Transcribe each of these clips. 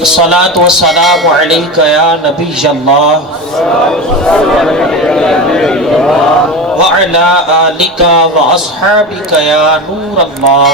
الصلاۃ والسلام علیک یا نبی اللہ وعلی آلک واصحابک یا نور اللہ۔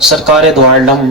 سرکار دو عالم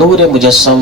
نور مجسم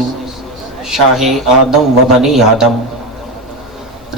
شاہ آدم و بنی آدم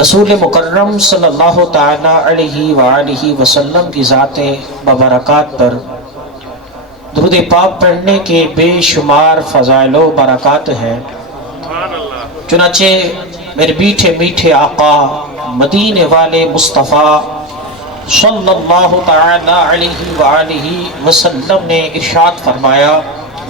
رسول مکرم صلی اللہ تعالی علیہ وآلہ وسلم کی ذات ببرکات پر درود پاک پڑھنے کے بے شمار فضائل و برکات ہیں۔ چنانچہ میرے میٹھے میٹھے آقا مدینے والے مصطفیٰ صلی اللہ تعالی علیہ وآلہ وسلم نے ارشاد فرمایا،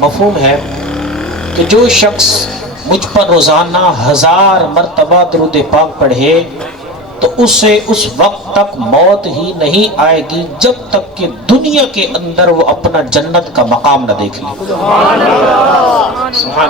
مفہوم ہے کہ جو شخص مجھ پر روزانہ 1000 مرتبہ درود پاک پڑھے تو اسے اس وقت تک موت ہی نہیں آئے گی جب تک کہ دنیا کے اندر وہ اپنا جنت کا مقام نہ دیکھ لے۔ سبحان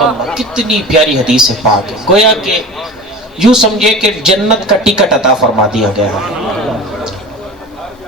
اللہ، کتنی پیاری حدیث پاک ہے۔ گویا کہ یوں سمجھے کہ جنت کا ٹکٹ عطا فرما دیا گیا ہے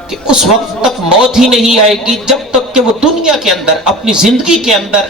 کہ اس وقت تک موت ہی نہیں آئے گی جب تک کہ وہ دنیا کے اندر اپنی زندگی کے اندر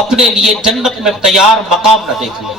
اپنے لیے جنت میں تیار مقام نہ دیکھ لے،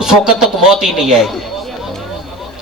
اس وقت تک موت ہی نہیں آئے گی۔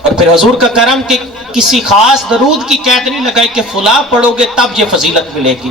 اور پھر حضور کا کرم کہ کسی خاص درود کی قید نہیں لگائی کہ فلاں پڑھو گے تب یہ فضیلت ملے گی،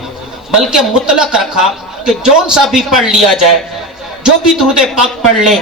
بلکہ مطلق رکھا کہ جون سا بھی پڑھ لیا جائے، جو بھی درود پاک پڑھ لیں،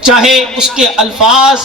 چاہے اس کے الفاظ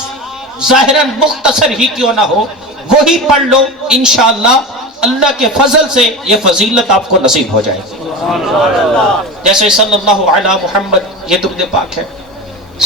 ظاہراً مختصر ہی کیوں نہ ہو، وہی پڑھ لو، انشاءاللہ اللہ کے فضل سے یہ فضیلت آپ کو نصیب ہو جائے گی۔ جیسے صلی اللہ علی محمد یہ درود پاک ہے،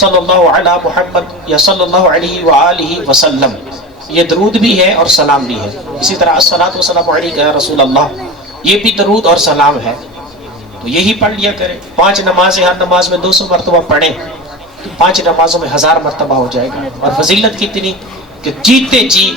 صلی اللہ علی محمد یا صلی اللہ علیہ وآلہ وسلم یہ درود بھی ہے اور سلام بھی ہے۔ اسی طرح الصلاۃ والسلام علیک یا رسول اللہ یہ بھی درود اور سلام ہے، تو یہی پڑھ لیا کریں۔ 5 نمازیں ہر نماز میں 200 مرتبہ پڑھیں تو 5 نمازوں میں 1000 مرتبہ ہو جائے گا۔ اور فضیلت کتنی کہ جیتے جی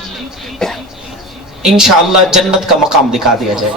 انشاءاللہ جنت کا مقام دکھا دیا جائے۔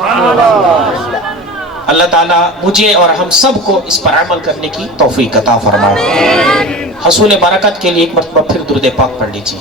اللہ تعالیٰ مجھے اور ہم سب کو اس پر عمل کرنے کی توفیق عطا فرمائے۔ حصول برکت کے لیے ایک مرتبہ پھر درود پاک پڑھ لیجیے۔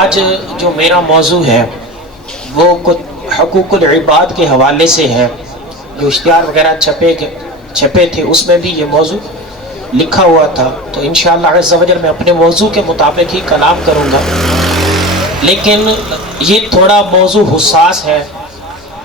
آج جو میرا موضوع ہے وہ کچھ حقوق العباد کے حوالے سے ہے، جو اشتہار وغیرہ چھپے تھے اس میں بھی یہ موضوع لکھا ہوا تھا، تو انشاءاللہ عز و جل میں اپنے موضوع کے مطابق ہی کلام کروں گا، لیکن یہ تھوڑا موضوع حساس ہے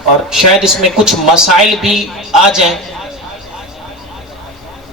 اور شاید اس میں کچھ مسائل بھی آ جائیں،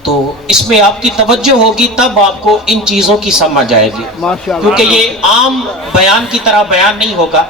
تو اس میں آپ کی توجہ ہوگی تب آپ کو ان چیزوں کی سمجھ آئے گی، کیونکہ یہ عام بیان کی طرح بیان نہیں ہوگا۔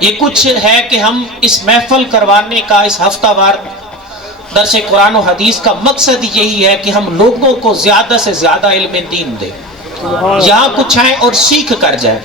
یہ کچھ ہے کہ ہم اس محفل کروانے کا اس ہفتہ وار درس قرآن و حدیث کا مقصد یہی ہے کہ ہم لوگوں کو زیادہ سے زیادہ علم دین دیں، یہاں کچھ آئیں اور سیکھ کر جائیں،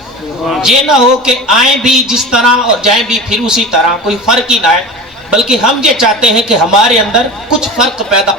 یہ نہ ہو کہ آئیں بھی جس طرح اور جائیں بھی پھر اسی طرح، کوئی فرق ہی نہ آئے، بلکہ ہم یہ چاہتے ہیں کہ ہمارے اندر کچھ فرق پیدا،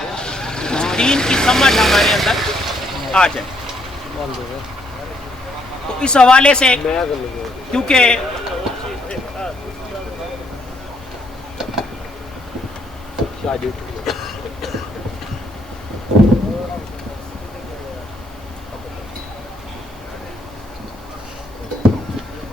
دین کی سمجھ ہمارے اندر آ جائے۔ تو اس حوالے سے کیونکہ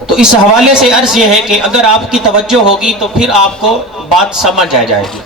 تو اس حوالے سے عرض یہ ہے کہ اگر آپ کی توجہ ہوگی تو پھر آپ کو بات سمجھ آ جائے گی،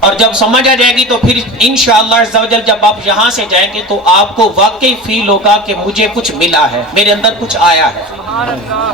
اور جب سمجھ آ جائے گی تو پھر انشاءاللہ عز و جل جب آپ یہاں سے جائیں گے تو آپ کو واقعی فیل ہوگا کہ مجھے کچھ ملا ہے، میرے اندر کچھ آیا ہے،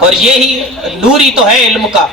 اور یہی نوری تو ہے علم کا،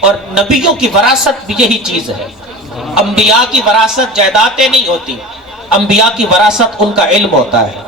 اور نبیوں کی وراثت بھی یہی چیز ہے۔ انبیاء کی وراثت جائیدادیں نہیں ہوتی، انبیاء کی وراثت ان کا علم ہوتا ہے۔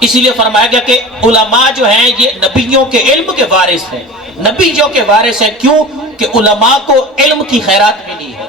اسی لیے فرمایا گیا کہ علماء جو ہیں یہ نبیوں کے علم کے وارث ہیں، نبیوں کے وارث ہیں، کیوں کہ علماء کو علم کی خیرات ملی ہے۔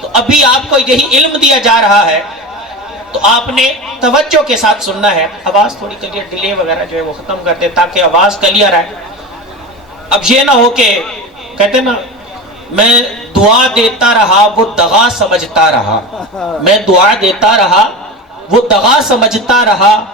تو ابھی آپ کو یہی علم دیا جا رہا ہے تو آپ نے توجہ کے ساتھ سننا ہے۔ آواز تھوڑی کلیئر، ڈیلے وغیرہ جو ہے وہ ختم کر دیں تاکہ آواز کلیئر آئے۔ اب یہ نہ ہو کہ کہتے نا میں دعا دیتا رہا وہ دغا سمجھتا رہا، میں دعا دیتا رہا وہ دغا سمجھتا رہا،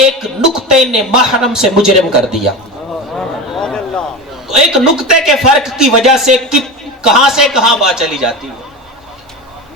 ایک نقطے نے محرم سے مجرم کر دیا۔ تو ایک نقطے کے فرق کی وجہ سے کہاں سے کہاں بات چلی جاتی ہے۔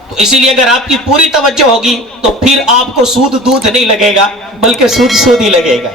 تو اسی لیے اگر آپ کی پوری توجہ ہوگی تو پھر آپ کو سود دودھ نہیں لگے گا بلکہ سود سود ہی لگے گا،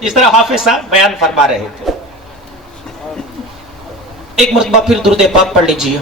اس طرح حافظ صاحب بیان فرما رہے تھے۔ ایک مرتبہ پھر درود پاک پڑھ لیجیے۔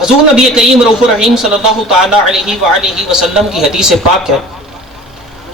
حضور نبی کریم رؤوف الرحیم صلی اللہ تعالی علیہ وآلہ وسلم کی حدیث پاک ہے،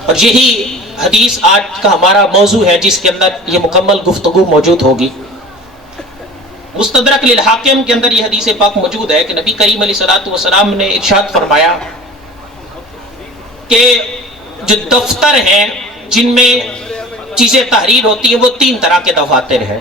اور یہی حدیث آج کا ہمارا موضوع ہے جس کے اندر یہ مکمل گفتگو موجود ہوگی۔ مستدرک للحاکم کے اندر یہ حدیث پاک موجود ہے کہ نبی کریم علیہ الصلوۃ والسلام نے ارشاد فرمایا کہ جو دفتر ہیں جن میں چیزیں تحریر ہوتی ہیں وہ 3 طرح کے دفاتر ہیں۔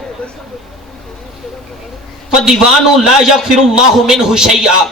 فَدِيوَانُ لَا يَغْفِرُ اللَّهُ مِنْهُ شَيْئًا،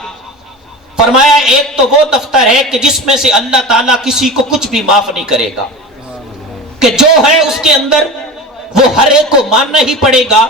فرمایا ایک تو وہ دفتر ہے کہ جس میں سے اللہ تعالیٰ کسی کو کچھ بھی معاف نہیں کرے گا، کہ جو ہے اس کے اندر وہ ہر ایک کو ماننا ہی پڑے گا،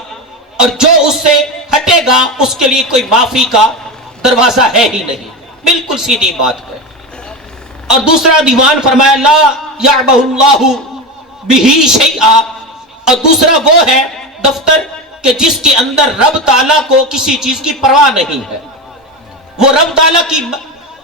اور جو اس سے ہٹے گا اس کے لیے کوئی معافی کا دروازہ ہے ہی نہیں، بالکل سیدھی بات ہے۔ اور دوسرا دیوان فرمایا لا یعبہ اللہ بہ شیئا، اور دوسرا وہ ہے دفتر کہ جس کے اندر رب تعالیٰ کو کسی چیز کی پرواہ نہیں ہے، وہ رب تعالیٰ کی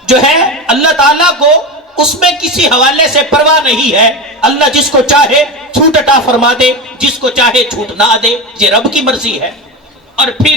جو ہے اللہ تعالیٰ کو اس میں کسی حوالے سے پرواہ نہیں ہے، اللہ جس کو چاہے چھوٹ عطا فرما دے، جس کو چاہے چھوٹ نہ دے، یہ رب کی مرضی ہے۔ اور پھر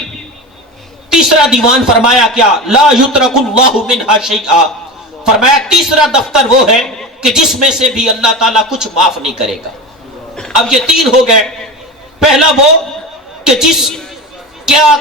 تیسرا دیوان فرمایا کیا لا یترک اللہ منہا شیئا، فرمایا تیسرا دفتر وہ ہے کہ جس میں سے بھی اللہ تعالیٰ کچھ معاف نہیں کرے گا۔ اب یہ 3 ہو گئے۔ پہلا وہ کہ کیا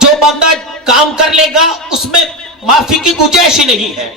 جو بندہ کام کر لے گا اس میں معافی کی گنجائش ہی نہیں ہے،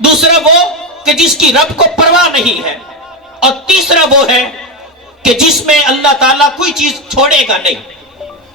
دوسرا وہ کہ جس کی رب کو پرواہ نہیں ہے، اور تیسرا وہ ہے کہ جس میں اللہ تعالیٰ کوئی چیز چھوڑے گا نہیں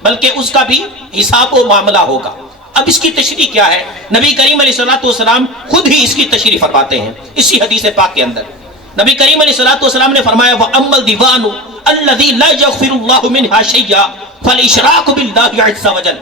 بلکہ اس کا بھی حساب و معاملہ ہوگا۔ اب اس کی تشریح کیا ہے؟ نبی کریم علیہ السلام خود ہی اس کی تشریح فرماتے ہیں اسی حدیث پاک کے اندر۔ نبی کریم علیہ السلام نے فرمایا وَأَمَّا الدِّيوَانُ الَّذِي لَا يَغْفِرُ اللَّهُ مِنْهَا شَيْئًا فَالْإِشْرَاكُ بِاللَّهِ عَزَّ وَجَلَّ،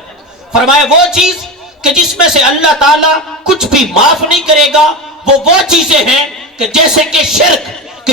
فرمایا وہ چیز کہ جس میں سے اللہ تعالیٰ کچھ بھی معاف نہیں کرے گا وہ چیزیں ہیں کہ جیسے کہ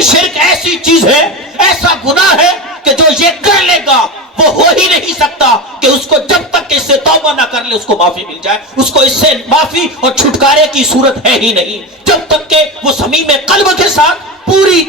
شرک ایسی چیز ہے، ایسا گناہ ہے کہ جو یہ کر لے گا وہ ہو ہی نہیں سکتا کہ اس کو جب تک کہ اس سے توبہ نہ کر لے اس کو معافی مل جائے، اس کو اس سے معافی اور چھٹکارے کی صورت ہے ہی نہیں جب تک کہ وہ صمیم قلب کے ساتھ پوری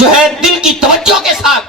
جو ہے دل کی توجہ کے ساتھ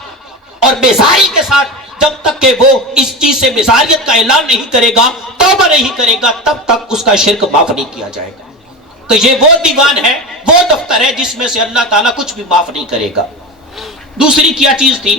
اور بیزاری کے ساتھ جب تک کہ وہ اس چیز سے بیزاریت کا اعلان نہیں کرے گا، توبہ نہیں کرے گا، تب تک اس کا شرک معاف نہیں کیا جائے گا۔ تو یہ وہ دیوان ہے، وہ دفتر ہے جس میں سے اللہ تعالیٰ کچھ بھی معاف نہیں کرے گا۔ دوسری کیا چیز تھی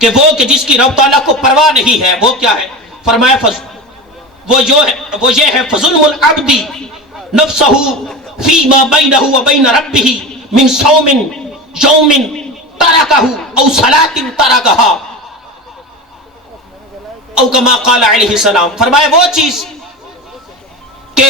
کہ وہ کہ جس کی رب تعالیٰ کو پرواہ نہیں ہے، وہ کیا ہے؟ فرمایا وہ یہ ہے فظلم العبد نفسہ فیما بینہ وبین ربہ من صوم یوم ترکہ او صلاۃ ترکہا او کما قال علیہ السلام، فرمایا وہ چیز کہ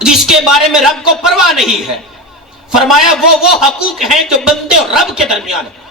جس کے بارے میں رب کو پرواہ نہیں ہے، فرمایا وہ حقوق ہیں جو بندے اور رب کے درمیان ہے،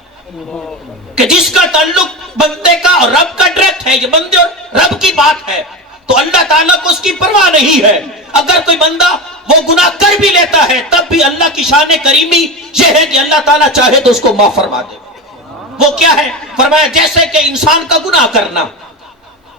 کہ جس کا تعلق بندے کا اور رب کا ڈائریکٹ ہے، یہ بندے اور رب کی بات ہے، تو اللہ تعالیٰ کو اس کی پرواہ نہیں ہے۔ اگر کوئی بندہ وہ گناہ کر بھی لیتا ہے تب بھی اللہ کی شان کریمی یہ ہے کہ اللہ تعالیٰ چاہے تو اس کو معاف فرما دے۔ وہ کیا ہے؟ فرمایا جیسے کہ انسان کا گناہ کرنا،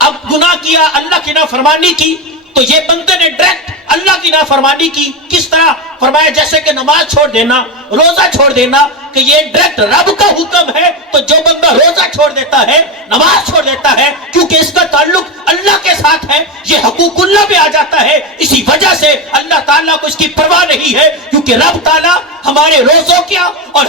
اب گناہ کیا، اللہ کی نافرمانی کی، تو یہ بندے نے ڈائریکٹ اللہ کی نافرمانی کی، کس طرح؟ فرمایا جیسے کہ نماز چھوڑ دینا، روزہ چھوڑ دینا، کہ یہ ڈائریکٹ رب کا حکم ہے، تو جو بندہ روزہ چھوڑ دیتا ہے، نماز چھوڑ دیتا ہے، کیونکہ اس کا تعلق اللہ کے ساتھ ہے، یہ حقوق اللہ میں آ جاتا ہے، اسی وجہ سے اللہ تعالیٰ کو اس کی پرواہ نہیں ہے، کیونکہ رب تعالیٰ ہمارے روزوں کا اور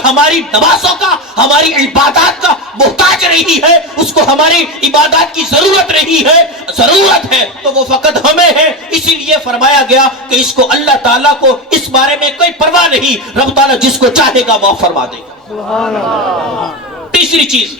ہماری نمازوں کا، ہماری عبادات کا محتاج نہیں ہے، اس کو ہماری عبادات کی ضرورت نہیں ہے، ضرورت ہے تو وہ فقط ہمیں ہے، اسی لیے فرمایا گیا کہ اس کو اللہ تعالیٰ کو اس بارے میں کوئی پرواہ نہیں، رب تعالیٰ جس کو چاہے گا وہ فرما دے گا۔ تیسری چیز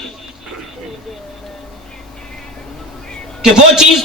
کہ وہ چیز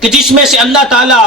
کہ جس میں سے اللہ تعالیٰ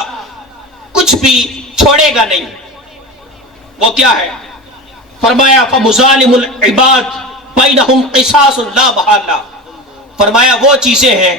کچھ بھی چھوڑے گا نہیں، وہ کیا ہے؟ فرمایا فَمُظَالِمُ الْعِبَادِ بَيْنَهُمْ قِصَاصٌ لَا مَحَالَّةَ، فرمایا وہ چیزیں ہیں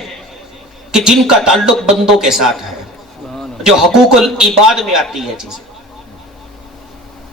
کہ جن کا تعلق بندوں کے ساتھ ہے، جو حقوق العباد میں آتی ہے چیزیں،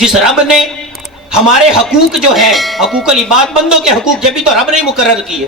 جس رب نے ہمارے حقوق جو ہے، حقوق العباد بندوں کے حقوق، یہ بھی تو رب نے مقرر کیے،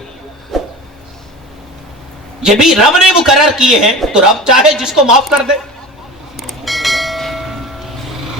یہ بھی رب نے مقرر کیے ہیں، تو رب چاہے جس کو معاف کر دے۔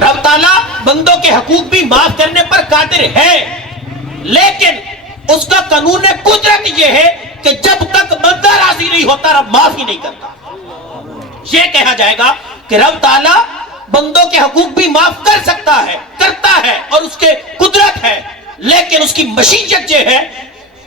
رب تعالیٰ بندوں کے حقوق بھی معاف کرنے پر قادر ہے، لیکن اس کا قانون قدرت یہ ہے کہ جب تک بندہ راضی نہیں ہوتا رب معاف ہی نہیں کرتا۔ یہ کہا جائے گا کہ رب تعالیٰ بندوں کے حقوق بھی معاف کر سکتا ہے، کرتا ہے، اور اس کے قدرت ہے، لیکن اس کی مشیت یہ ہے،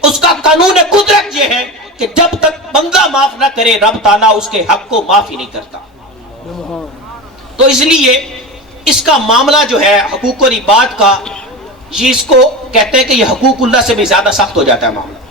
اس کا قانون قدرت یہ ہے کہ جب تک بندہ معاف نہ کرے رب تعالیٰ اس کے حق کو معاف ہی نہیں کرتا۔ تو اس لیے اس کا معاملہ جو ہے حقوق العباد کا، یہ اس کو کہتے ہیں کہ یہ حقوق اللہ سے بھی زیادہ سخت ہو جاتا ہے معاملہ،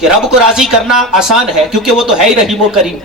کہ رب کو راضی کرنا آسان ہے کیونکہ وہ تو ہے ہی رحیم و کریم۔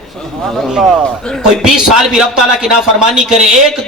کوئی 20 سال بھی رب تعالیٰ کی نافرمانی کرے، ایک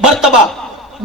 مرتبہ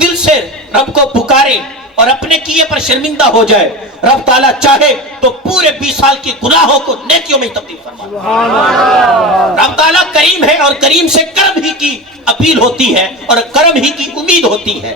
دل سے رب کو پکارے اور اپنے کیے پر شرمندہ ہو جائے، رب تعالیٰ چاہے تو پورے 20 سال کی گناہوں کو نیکیوں میں تبدیل فرما دے۔ رب تعالیٰ کریم ہے اور کریم سے کرم ہی کی اپیل ہوتی ہے اور کرم ہی کی امید ہوتی ہے،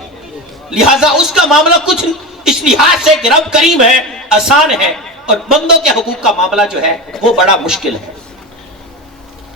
لہٰذا اس کا معاملہ کچھ اس لحاظ سے کہ رب کریم ہے آسان ہے، اور بندوں کے حقوق کا معاملہ جو ہے وہ بڑا مشکل ہے۔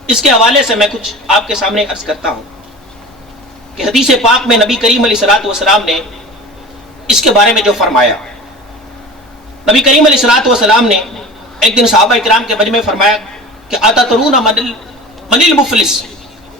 اس کے حوالے سے میں کچھ آپ کے سامنے عرض کرتا ہوں کہ حدیث پاک میں نبی کریم علیہ الصلوۃ والسلام نے اس کے بارے میں جو فرمایا، نبی کریم علیہ الصلوۃ والسلام نے ایک دن صحابہ اکرام کے مجمع میں فرمایا کہ اتدرون من المفلس،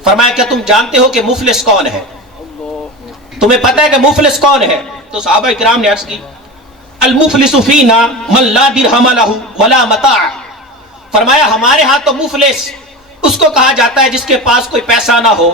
فرمایا کیا تم جانتے ہو کہ مفلس کون ہے؟ تمہیں پتہ ہے کہ مفلس کون ہے؟ تو صحابہ اکرام نے عرض کی المفلس فینا من لا درہم لہ ولا متاع، فرمایا ہمارے ہاں تو مفلس اس کو کہا جاتا ہے جس کے پاس کوئی پیسہ نہ ہو،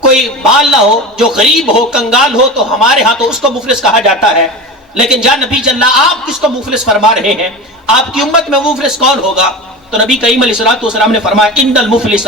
کوئی مال نہ ہو، جو غریب ہو، کنگال ہو، تو ہمارے ہاں تو اس کو مفلس کہا جاتا ہے۔ لیکن جا نبی جل آپ کس کو مفلس فرما رہے ہیں؟ آپ کی امت میں مفلس کون ہوگا؟ تو نبی کریم علیہ الصلوۃ والسلام نے فرمایا ان المفلس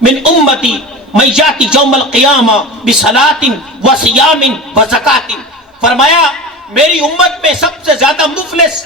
من امتی من یاتی یوم القیامہ بصلاۃ وصیام وزکاۃ، فرمایا میری امت میں سب سے زیادہ مفلس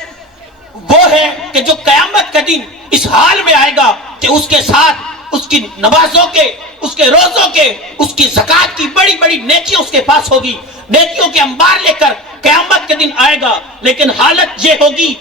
وہ ہے کہ جو قیامت کا دن اس حال میں آئے گا کہ اس کے ساتھ اس کی نمازوں کے، اس کے روزوں کے، اس کی زکوٰۃ کی بڑی بڑی نیکیوں اس کے پاس ہوگی، نیکیوں کے انبار لے کر قیامت کے دن آئے گا، لیکن حالت یہ ہوگی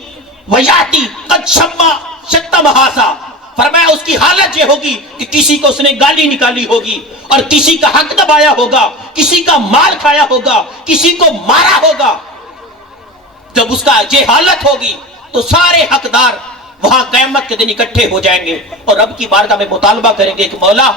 ویاتی قد شتم ہاسا، فرمایا اس کی حالت یہ ہوگی کہ کسی کو اس نے گالی نکالی ہوگی اور کسی کا حق دبایا ہوگا، کسی کا مال کھایا ہوگا، کسی کو مارا ہوگا۔ جب اس کا یہ حالت ہوگی تو سارے حقدار وہاں قیامت کے دن اکٹھے ہو جائیں گے اور رب کی بارگاہ میں مطالبہ کریں گے کہ مولا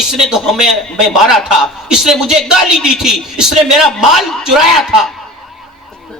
اس نے تو ہمیں مارا تھا، اس نے مجھے گالی دی تھی، اس نے میرا مال چرایا تھا۔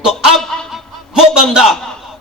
تو اب وہ بندہ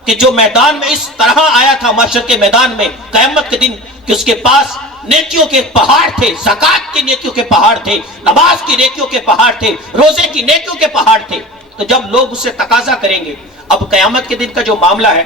کہ جو میدان میں اس طرح آیا تھا محشر کے میدان میں قیامت کے دن کہ اس کے پاس نیکیوں کے پہاڑ تھے، زکوٰۃ کی نیکیوں کے پہاڑ تھے، نماز کی نیکیوں کے پہاڑ تھے، روزے کی نیکیوں کے پہاڑ تھے، تو جب لوگ اس سے تقاضا کریں گے، اب قیامت کے دن کا جو معاملہ ہے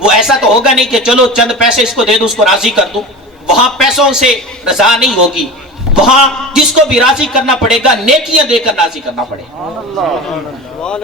وہ ایسا تو ہوگا نہیں کہ چلو چند پیسے اس کو دے دوں اس کو راضی کر دوں، وہاں پیسوں سے رضا نہیں ہوگی، وہاں جس کو بھی راضی کرنا پڑے گا نیکیاں دے کر راضی کرنا پڑے گا۔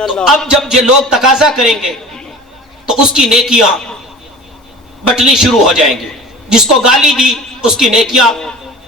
تو اب جب یہ لوگ تقاضا کریں گے تو اس کی نیکیاں بٹنی شروع ہو جائیں گی، جس کو گالی دی اس کی نیکیاں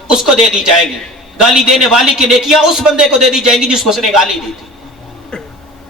اس کو دے دی جائیں گی، گالی دینے والی کی نیکیاں اس بندے کو دے دی جائیں گی جس کو اس نے گالی دی تھی،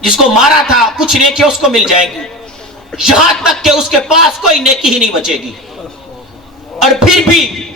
جس کو مارا تھا کچھ نیکیاں اس کو مل جائیں گی، یہاں تک کہ اس کے پاس کوئی نیکی ہی نہیں بچے گی۔ اور پھر بھی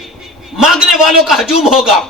مانگنے والوں کا ہجوم ہوگا،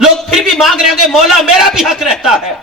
لوگ پھر بھی مانگ رہے ہوں گے مولا میرا بھی حق رہتا ہے،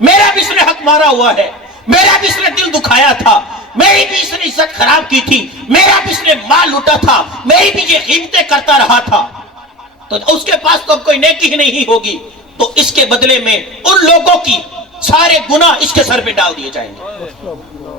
میرا بھی اس نے حق مارا ہوا ہے، میرا بھی اس نے دل دکھایا تھا، میری بھی اس نے عزت خراب کی تھی، میرا بھی اس نے مال لوٹا تھا، میری بھی یہ قیمتیں کرتا رہا تھا، تو اس کے پاس تو کوئی نیکی ہی نہیں ہوگی، تو اس کے بدلے میں ان لوگوں کی سارے گناہ اس کے سر پہ ڈال دیے جائیں گے۔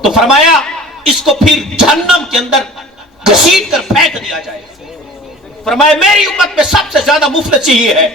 تو فرمایا اس کو پھر جہنم کے اندر گھسیٹ کر پھینک دیا جائے گا۔ فرمایا میری امت میں سب سے زیادہ مفلس یہی ہے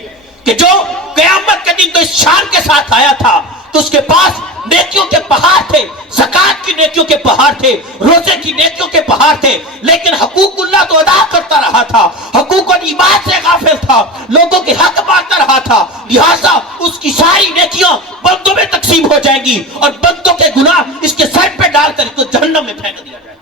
کہ جو قیامت کے دن تو اس شان کے ساتھ آیا تھا تو اس کے پاس نیکیوں کے پہاڑ تھے، زکوٰۃ کی نیکیوں کے پہاڑ تھے، روزے کی نیکیوں کے پہاڑ تھے، لیکن حقوق اللہ تو ادا کرتا رہا تھا، حقوق العباد سے غافل تھا، لوگوں کے حق مارتا رہا تھا، لہٰذا اس کی ساری نیکیاں بندوں میں تقسیم ہو جائیں گی اور بندوں کے گناہ اس کے سر پہ ڈال کر اس کو جہنم میں پھینک دیا جائے گا۔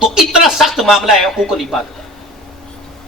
تو اتنا سخت معاملہ ہے حقوق العباد کا،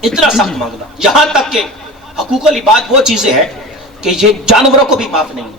اتنا سخت معاملہ، یہاں تک کہ حقوق العباد وہ چیزیں ہیں کہ یہ جانوروں کو بھی معاف نہیں ہے۔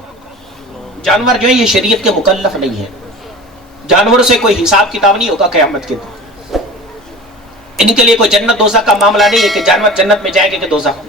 جانور جو ہے یہ شریعت کے مکلف نہیں ہے. جانوروں سے کوئی حساب کتاب نہیں ہوگا قیامت کے دن. ان کے لیے کوئی جنت دوزخ کا معاملہ نہیں ہے کہ جانور جنت میں جائیں گے کہ دوزخ.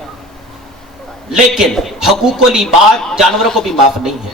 لیکن حقوق العباد جانوروں کو بھی معاف نہیں ہے.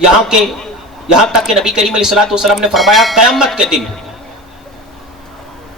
یہاں تک کہ نبی کریم علیہ الصلوۃ والسلام نے فرمایا قیامت کے دن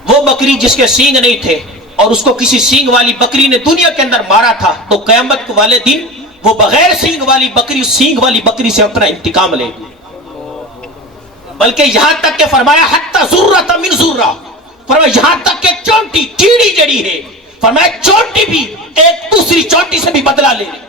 وہ بکری جس کے سینگ نہیں تھے اور اس کو کسی سینگ والی بکری نے دنیا کے اندر مارا تھا, تو قیامت والے دن وہ بغیر سینگ والی بکری سینگ والی بکری سے اپنا انتقام لے گی. بلکہ یہاں تک کہ فرمایا حتی ذرۃ من ذرہ, فرمایا یہاں تک کہ چونٹی چیڑی جڑی ہے, فرمایا چونٹی بھی ایک دوسری چونٹی سے بھی بدلہ لے رہی.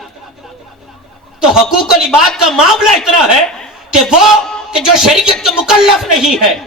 تو حقوق العباد کا معاملہ اتنا ہے کہ وہ کہ جو شریعت کے مکلف نہیں ہے,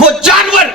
وہ جانور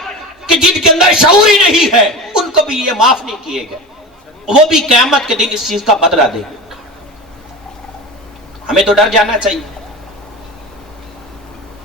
کہ جن کے اندر شعور ہی نہیں ہے, ان کو بھی یہ معاف نہیں کیے گئے, وہ بھی قیامت کے دن اس چیز کا بدلہ دے گے. ہمیں تو ڈر جانا چاہیے,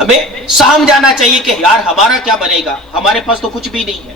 ہمیں سام جانا چاہیے کہ یار ہمارا کیا بنے گا, ہمارے پاس تو کچھ بھی نہیں ہے,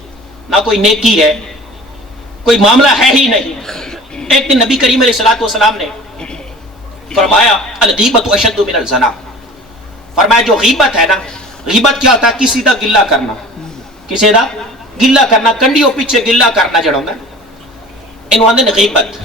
نہ کوئی نیکی ہے, کوئی معاملہ ہے ہی نہیں. ایک دن نبی کریم علیہ الصلوۃ والسلام نے فرمایا الغیبۃ اشد من الزنا, فرمایا جو غیبت ہے نا, غیبت کیا ہوتا ہے, کسی دا گلہ کرنا, کسی دا گلہ کرنا, کنڈیوں پیچھے گلہ کرنا جڑا ہوتا ہے, انہوں نے غیبت.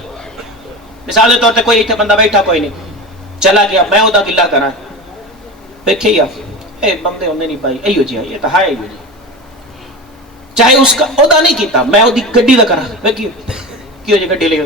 مثال کے طور پہ کوئی اتنے بندہ بیٹھا کوئی نہیں, چلا گیا, میں وہ دا گلہ کرا, دیکھے یا اے بندے ہونے نہیں پائی, ایو جی یہ تو ہے ایو جی, چاہے اس کا عہدہ نہیں کیتا, میں وہ گڈی دا کرا, کیوں جی گڈی لے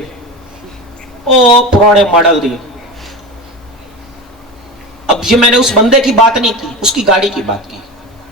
او پرانے ماڈل دی. اب یہ میں نے اس بندے کی بات نہیں کی, اس کی گاڑی کی بات کی.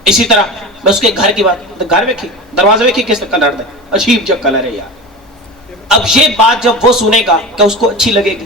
اسی طرح میں اس کے گھر کی بات, گھر ویکھی, دروازے ویکھی کس کلر دا, عجیب جو کلر ہے یار. اب یہ بات جب وہ سنے گا کہ اس کو اچھی لگے گی,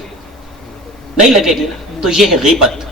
نہیں لگے گی نا, تو یہ ہے غیبت,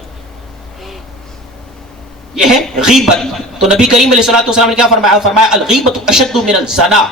یہ ہے غیبت. تو نبی کریم علیہ الصلوۃ والسلام نے کیا فرمایا, فرمایا الغیبۃ اشد من الزنا,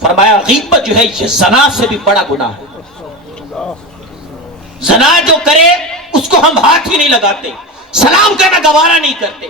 فرمایا غیبت جو ہے یہ زنا سے بھی بڑا گناہ ہے. زنا جو کرے اس کو ہم ہاتھ ہی نہیں لگاتے, سلام کرنا گوارا نہیں کرتے,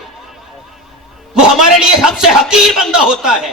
وہ ہمارے لیے سب سے حقیر بندہ ہوتا ہے,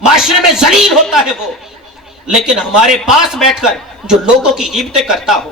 معاشرے میں ذلیل ہوتا ہے وہ. لیکن ہمارے پاس بیٹھ کر جو لوگوں کی غیبتیں کرتا ہو,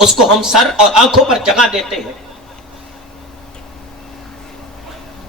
اس کو ہم سر اور آنکھوں پر جگہ دیتے ہیں.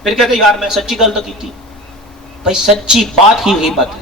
پھر کہتے ہیں یار میں سچی گل تو کی تھی, بھائی سچی بات ہی غیبت ہے.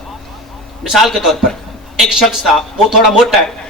مثال کے طور پر ایک شخص تھا, وہ تھوڑا موٹا ہے,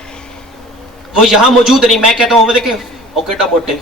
وہ یہاں موجود نہیں, میں کہتا ہوں وہ دیکھیں وہ کیٹا موٹے,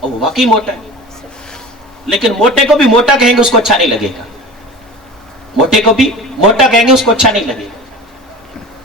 اور وہ واقعی موٹا ہے. لیکن موٹے کو بھی موٹا کہیں گے اس کو اچھا نہیں لگے گا, موٹے کو بھی موٹا کہیں گے اس کو اچھا نہیں لگے گا.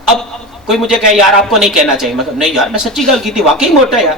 اب کوئی مجھے کہے یار آپ کو نہیں کہنا چاہیے, میں نہیں یار میں سچی گل کی تھی, واقعی موٹا ہے یار.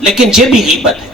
لیکن یہ بھی غیبت ہے,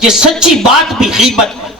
یہ سچی بات بھی غیبت ہے.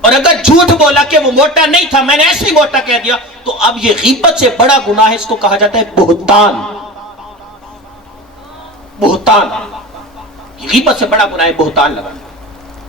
اور اگر جھوٹ بولا کہ وہ موٹا نہیں تھا, میں نے ایسے ہی موٹا کہہ دیا, تو اب یہ غیبت سے بڑا گناہ ہے, اس کو کہا جاتا ہے بہتان. بہتان, غیبت سے بڑا گناہ ہے بہتان لگانا.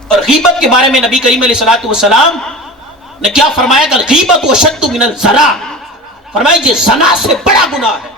اور غیبت کے بارے میں نبی کریم علیہ الصلوۃ والسلام نے کیا فرمایا کہ الغیبۃ اشد من الزنا, فرمایا یہ زنا سے بڑا گناہ ہے.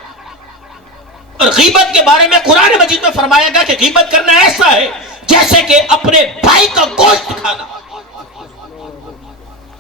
اور غیبت کے بارے میں قرآن مجید میں فرمایا گیا کہ غیبت کرنا ایسا ہے جیسے کہ اپنے بھائی کا گوشت کھانا,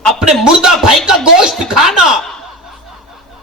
اپنے مردہ بھائی کا گوشت کھانا,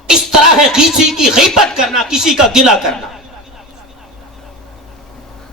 اس طرح ہے کسی کی غیبت کرنا, کسی کا گلہ کرنا.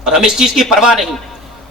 اور ہم اس چیز کی پرواہ نہیں.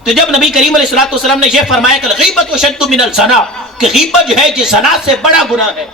تو جب نبی کریم علیہ الصلوۃ والسلام نے یہ فرمایا کہ غیبت اشد من الزنا, کہ غیبت جو ہے یہ زنا سے بڑا گناہ ہے,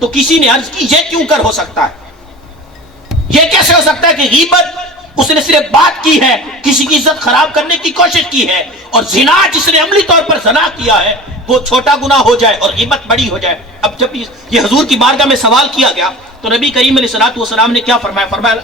تو کسی نے عرض کی یہ کیوں کر ہو سکتا ہے, یہ کیسے ہو سکتا ہے کہ غیبت اس نے صرف بات کی ہے, کسی کی عزت خراب کرنے کی کوشش کی ہے, اور زنا جس نے عملی طور پر زنا کیا ہے وہ چھوٹا گناہ ہو جائے اور غیبت بڑی ہو جائے. اب جب یہ حضور کی بارگاہ میں سوال کیا گیا تو نبی کریم علیہ الصلوۃ والسلام نے کیا فرمایا, فرمایا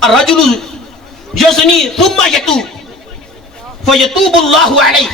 الرجل یزنی ثم یتوب فیتوب اللہ علیہ,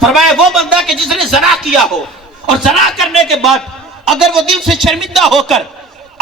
فرمایا وہ بندہ کہ جس نے زنا کیا ہو اور زنا کرنے کے بعد اگر وہ دل سے شرمندہ ہو کر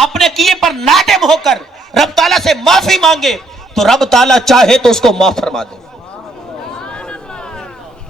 اپنے کیے پر نادم ہو کر رب تعالیٰ سے معافی مانگے تو رب تعالیٰ چاہے تو اس کو معاف فرما دے.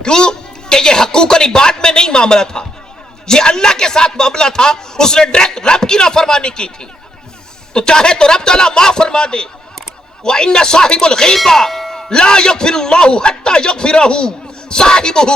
کیوں کہ یہ حقوق العباد میں نہیں معاملہ تھا, یہ اللہ کے ساتھ معاملہ تھا, اس نے ڈائریکٹ رب کی نافرمانی کی تھی, تو چاہے تو رب تعالیٰ معاف فرما دے. وَإِنَّ صَاحِبُ الْغِیبَةِ لَا يَغْفِرُ اللَّهُ حَتَّى يَغْفِرَهُ صَاحِبُهُ,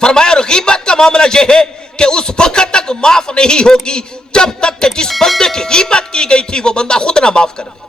فرمایا اور غیبت کا معاملہ یہ ہے کہ اس وقت تک معاف نہیں ہوگی جب تک کہ جس بندے کی غیبت کی گئی تھی وہ بندہ خود نہ معاف کر دے.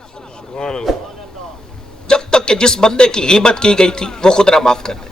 جب تک کہ جس بندے کی غیبت کی گئی تھی وہ خود نہ معاف کر دے.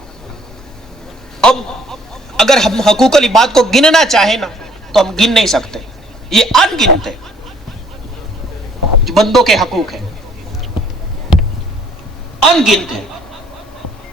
اب اگر ہم حقوق العباد کو گننا چاہیں نا تو ہم گن نہیں سکتے, یہ ان گنت ہے جو بندوں کے حقوق ہیں, ان گنت ہے.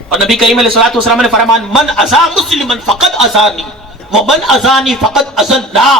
اور نبی کریم علیہ الصلوۃ والسلام نے فرمایا من اذا مسلما فقد اذانی ومن اذانی فقد اذنا.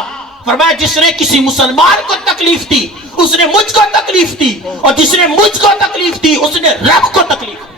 فرمایا جس نے کسی مسلمان کو تکلیف دی اس نے مجھ کو تکلیف دی, اور جس نے مجھ کو تکلیف دی اس نے رب کو تکلیف دی.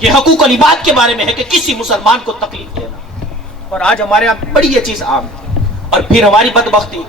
یہ حقوق العباد کے بارے میں ہے کہ کسی مسلمان کو تکلیف دینا. اور آج ہمارے یہاں بڑی یہ چیز عام ہے. اور پھر ہماری بدبختی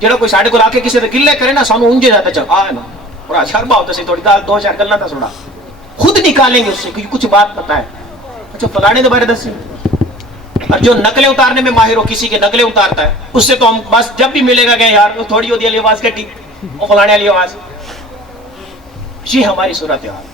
جڑا کوئی ساڑھے کو لا کے کسی سے گلے کرے نا سانو انجے جاتا چل آئے نا اور شرما ہوتا سی تھوڑی دال دو چار گلنا تھا سوڑا خود نکالیں گے اس سے کچھ بات پتا ہے. اچھا فلانے کے بارے دسی. اور جو نقلیں اتارنے میں ماہر ہو کسی کے نقلیں اتارتا ہے اس سے تو ہم بس جب بھی ملے گا کہ یار وہ تھوڑی ہوتی ہے آواز کٹی وہ فلانے والی آواز. یہ ہماری صورت حال.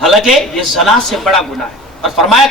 حالانکہ یہ زنا سے بڑا گناہ ہے. اور فرمایا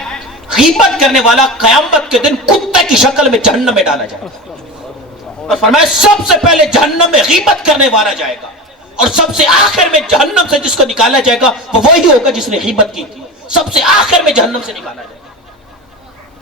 غیبت کرنے والا قیامت کے دن کتے کی شکل میں جہنم میں ڈالا جائے گا. اور فرمایا سب سے پہلے جہنم میں غیبت کرنے والا جائے گا, اور سب سے آخر میں جہنم سے جس کو نکالا جائے گا وہ وہی ہوگا جس نے غیبت کی تھی. سب سے آخر میں جہنم سے نکالا جائے گا.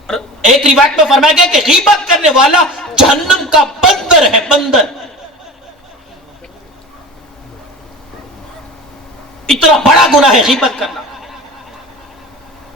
اور ایک روایت میں فرمایا گیا کہ غیبت کرنے والا جہنم کا بندر ہے, بندر. اتنا بڑا گناہ ہے غیبت کرنا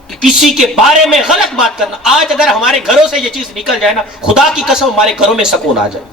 کہ کسی کے بارے میں غلط بات کرنا. آج اگر ہمارے گھروں سے یہ چیز نکل جائے نا خدا کی قسم ہمارے گھروں میں سکون آ جائے.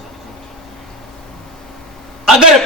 اگر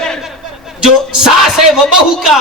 جو ساس ہے وہ بہو کا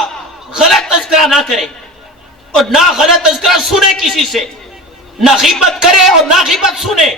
غلط تذکرہ نہ کرے اور نہ غلط تذکرہ سنے کسی سے, نہ غیبت کرے اور نہ غیبت سنے,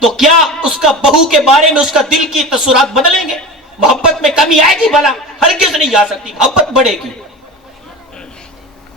تو کیا اس کا بہو کے بارے میں اس کا دل کی تصورات بدلیں گے؟ محبت میں کمی آئے گی بھلا؟ ہرگز نہیں آ سکتی. محبت بڑھے گی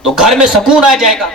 تو گھر میں سکون آ جائے گا.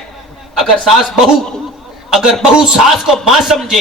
اگر بہو ساس کو ماں سمجھے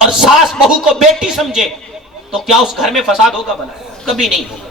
اور ساس بہو کو بیٹی سمجھے تو کیا اس گھر میں فساد ہوگا بھلا؟ کبھی نہیں ہوگا.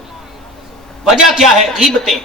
وجہ کیا ہے؟ غیبتیں,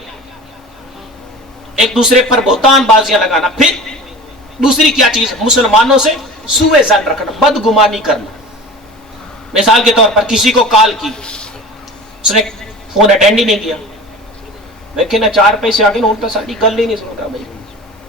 ایک دوسرے پر بہتان بازیاں لگانا. پھر دوسری کیا چیز؟ مسلمانوں سے سوء ظن رکھنا, بدگمانی کرنا. مثال کے طور پر کسی کو کال کی, اس نے فون اٹینڈ ہی نہیں کیا, میں کہنا 4 پیسے آگے نا اٹھتا ساری گل ہی نہیں سنتا بھائی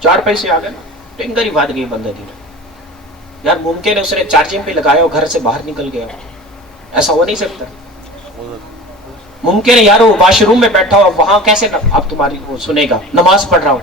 4 پیسے آگے نا ٹینگر ہی بھاگ گئی بندے کی. یار ممکن ہے اس نے چارجنگ پہ لگایا گھر سے باہر نکل گیا, ایسا ہو نہیں سکتا. ممکن ہے یار وہ واش روم میں بیٹھا ہو وہاں کیسے اب تمہاری وہ سنے گا, نماز پڑھ رہا ہوں.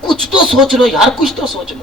کچھ تو سوچ لو یار, کچھ تو سوچ لو.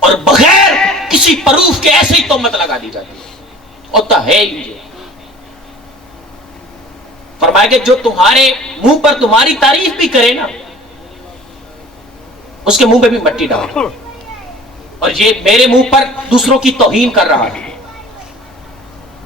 اور بغیر کسی پروف کے ایسے ہی تہمت لگا دی جاتی ہے. ہوتا ہے یہ. فرمایا کہ جو تمہارے منہ پر تمہاری تعریف بھی کرے نا اس کے منہ پہ بھی مٹی ڈال. اور یہ میرے منہ پر دوسروں کی توہین کر رہا ہے.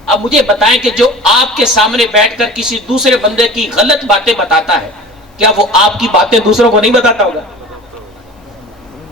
اب مجھے بتائیں کہ جو آپ کے سامنے بیٹھ کر کسی دوسرے بندے کی غلط باتیں بتاتا ہے کیا وہ آپ کی باتیں دوسروں کو نہیں بتاتا ہوگا؟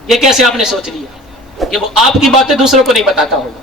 یہ کیسے آپ نے سوچ لیا کہ وہ آپ کی باتیں دوسروں کو نہیں بتاتا ہوگا؟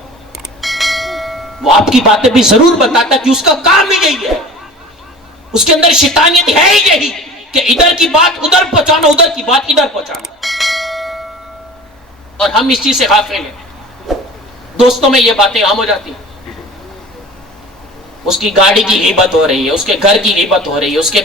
وہ آپ کی باتیں بھی ضرور بتاتا کہ اس کا کام ہی یہی ہے. اس کے اندر شیطانیت ہے ہی یہی کہ ادھر کی بات ادھر پہنچانا, ادھر کی بات ادھر پہنچانا. اور ہم اس چیز سے غافل ہیں. دوستوں میں یہ باتیں عام ہو جاتی ہیں. اس کی گاڑی کی غیبت ہو رہی ہے, اس کے گھر کی غیبت ہو رہی ہے, اس کے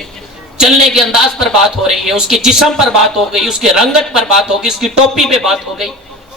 چلنے کے انداز پر بات ہو رہی ہے, اس کے جسم پر بات ہو گئی, اس کے رنگت پر بات ہو گئی, اس کی ٹوپی پہ بات ہو گئی,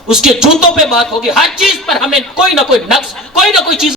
اس کے جوتوں پہ بات ہو گئی. ہر چیز پر ہمیں کوئی نہ کوئی نقص, کوئی نہ کوئی چیز